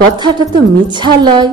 কথাটা তো মিছা লয়।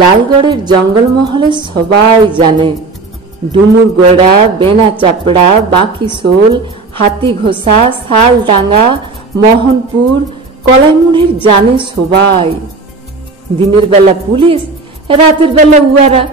লালগড়ের জঙ্গলমহলে সবাই জানে ডুমুর গোড়া, বেনা চাপড়া, বাঁকিশোল, হাতিঘোষা, শালডাঙ্গা, মোহনপুর, কলাইমুড়ের জানে সবাই। দিনের বেলা পুলিশ, রাতের বেলা উয়ারা।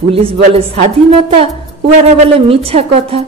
পুলিশ বলে স্বাধীনতা, উয়ারা বলে মিছা কথা।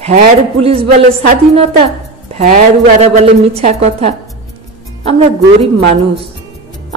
ফের পুলিশ বলে স্বাধীনতা, ফের উয়ারা বলে মিছা কথা। আমরা গরিব মানুষ,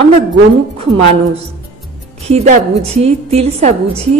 আমরা গোমুখ মানুষ। খিদা বুঝি, তিলসা বুঝি,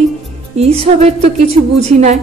এইসবের তো কিছু বুঝি নাই।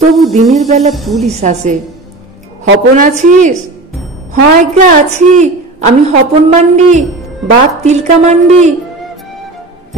তবু দিনের বেলা পুলিশ আসে। হপন আছিস? হয় গা আছি, আমি হপন মান্ডি, বাপ তিলকা মান্ডি।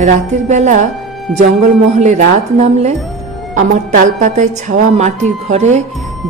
রাতের বেলা জঙ্গলমহলে রাত নামলে আমার তালপাতায় ছাওয়া মাটির ঘরে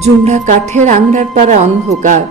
জুমড়া কাঠের আংড়ার পাড়া অন্ধকার,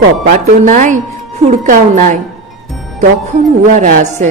কপাটও নাই, হুড়কাও নাই। তখন উয়ারা আসে।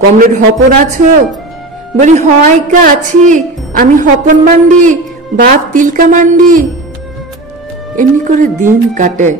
কমরেড হপন আছো? বলি হয় গা আছি, আমি হপন মান্ডি, বাপ তিলকা মান্ডি। এমনি করে দিন কাটে,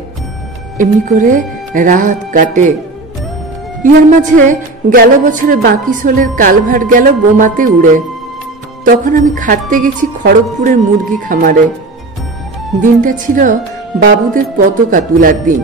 এমনি করে রাত কাটে। ইয়ার মাঝে গেল বছরে বাঁকিশোলের কালভার্ট গেল বোমাতে উড়ে। তখন আমি খাটতে গেছি খড়গপুরের মুরগি খামারে। দিনটা ছিল বাবুদের পতাকা তোলার দিন।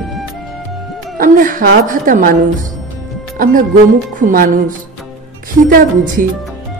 আমরা হা ভাতা মানুষ, আমরা গোমুখ মানুষ। খিদা বুঝি,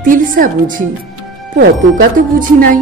তিলসা বুঝি, পতাকা তো বুঝি নাই।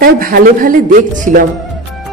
তাই ভালে ভালে দেখছিলাম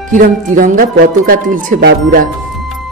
কিরম তিরঙ্গা পতাকা তুলছে বাবুরা,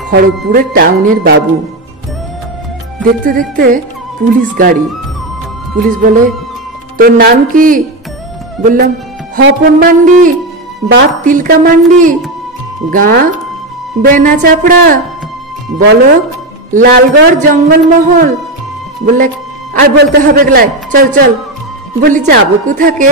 খড়গপুরের টাউনের বাবু। দেখতে দেখতে পুলিশ গাড়ি। পুলিশ বলে, তোর নাম কি? বললাম, হপন মান্ডি, বাপ তিলকা মান্ডি। গাঁ? বেনা চাপড়া। বলো, লালগড় জঙ্গলমহল। বললে, আর বলতে হবে গলায়, চল চল। বলি, যাবো কোথাকে?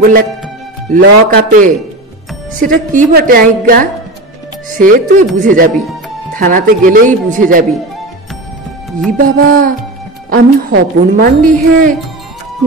বললে, ল কাপে। সেটা কি বটে আইগা? সে তুই বুঝে যাবি, থানাতে গেলেই বুঝে যাবি। ই বাবা, আমি হপন মান্ডি হে,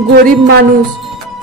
গরিব মানুষ।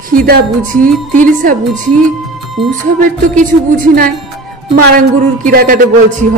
খিদা বুঝি, তিলসা বুঝি, ওসবের তো কিছু বুঝি নাই। মারাঙ্গুরুর কিরাকাটে বলছি হ।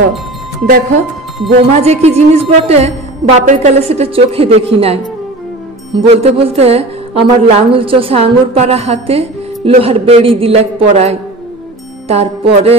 দেখো, বোমা যে কি জিনিস বটে, বাপের কালে সেটা চোখে দেখি নাই। বলতে বলতে আমার লাঙুল চষা আঙুর পাড়া হাতে লোহার বেড়ি দিলেক পড়ায়। তারপরে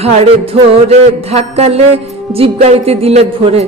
ঘাড়ে ধরে ধাক্কালে জিপ গাড়িতে দিলেক ভরে।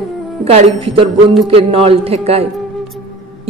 গাড়ির ভিতর বন্দুকের নল ঠেকায়।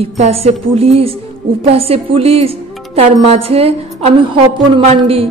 ইপাশে পুলিশ, উপাশে পুলিশ, তার মাঝে আমি হপন মান্ডি,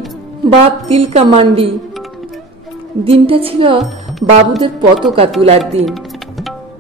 বাপ তিলকা মান্ডি। দিনটা ছিল বাবুদের পতাকা তোলার দিন।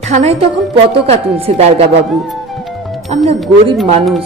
থানায় তখন পতাকা তুলছে দারগা বাবু। আমরা গরিব মানুষ,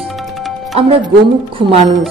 আমরা গোমুখ মানুষ।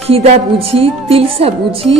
খিদা বুঝি, তিলসা বুঝি,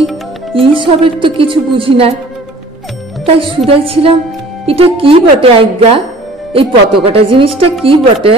এইসবের তো কিছু বুঝি না। তাই শুধাইছিলাম, এটা কি বটে আজ্ঞা? এই পতাকাটা জিনিসটা কি বটে?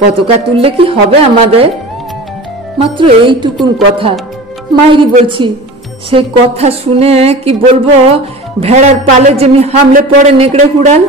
পতাকা তুললে কি হবে আমাদের? মাত্র এইটুকুন কথা। মাইরি বলছি, সেই কথা শুনে কি বলবো, ভেড়ার পালে যেমনি হামলে পড়ে নেকড়ে হুড়ান,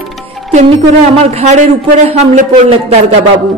তেমনি করে আমার ঘাড়ের উপরে হামলে পড়লে দারগা বাবু।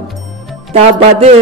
তা বাদে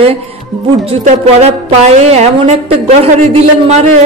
বুট জুতা পরা পায়ে এমন একটা গড়ারি দিলেন মারে,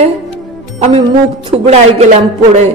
আমি মুখ থুবড়াই গেলাম পড়ে।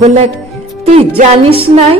বললে, তুই জানিস নাই,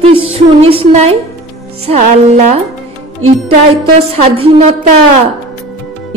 তুই শুনিস নাই? শালা, এটাই তো স্বাধীনতা,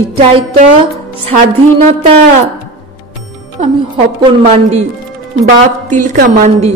এটাই তো স্বাধীনতা। আমি হপন মান্ডি, বাপ তিলকা মান্ডি।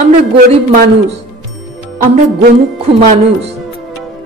আমরা গরিব মানুষ, আমরা গোমুখ মানুষ।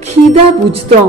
খিদা বুঝতাম,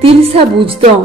তিলসা বুঝতাম।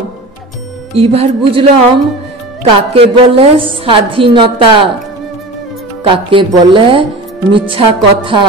এবার বুঝলাম কাকে বলে স্বাধীনতা, কাকে বলে মিছা কথা,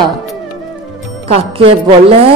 কাকে বলে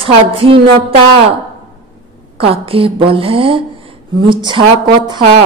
স্বাধীনতা, কাকে বলে মিছা কথা।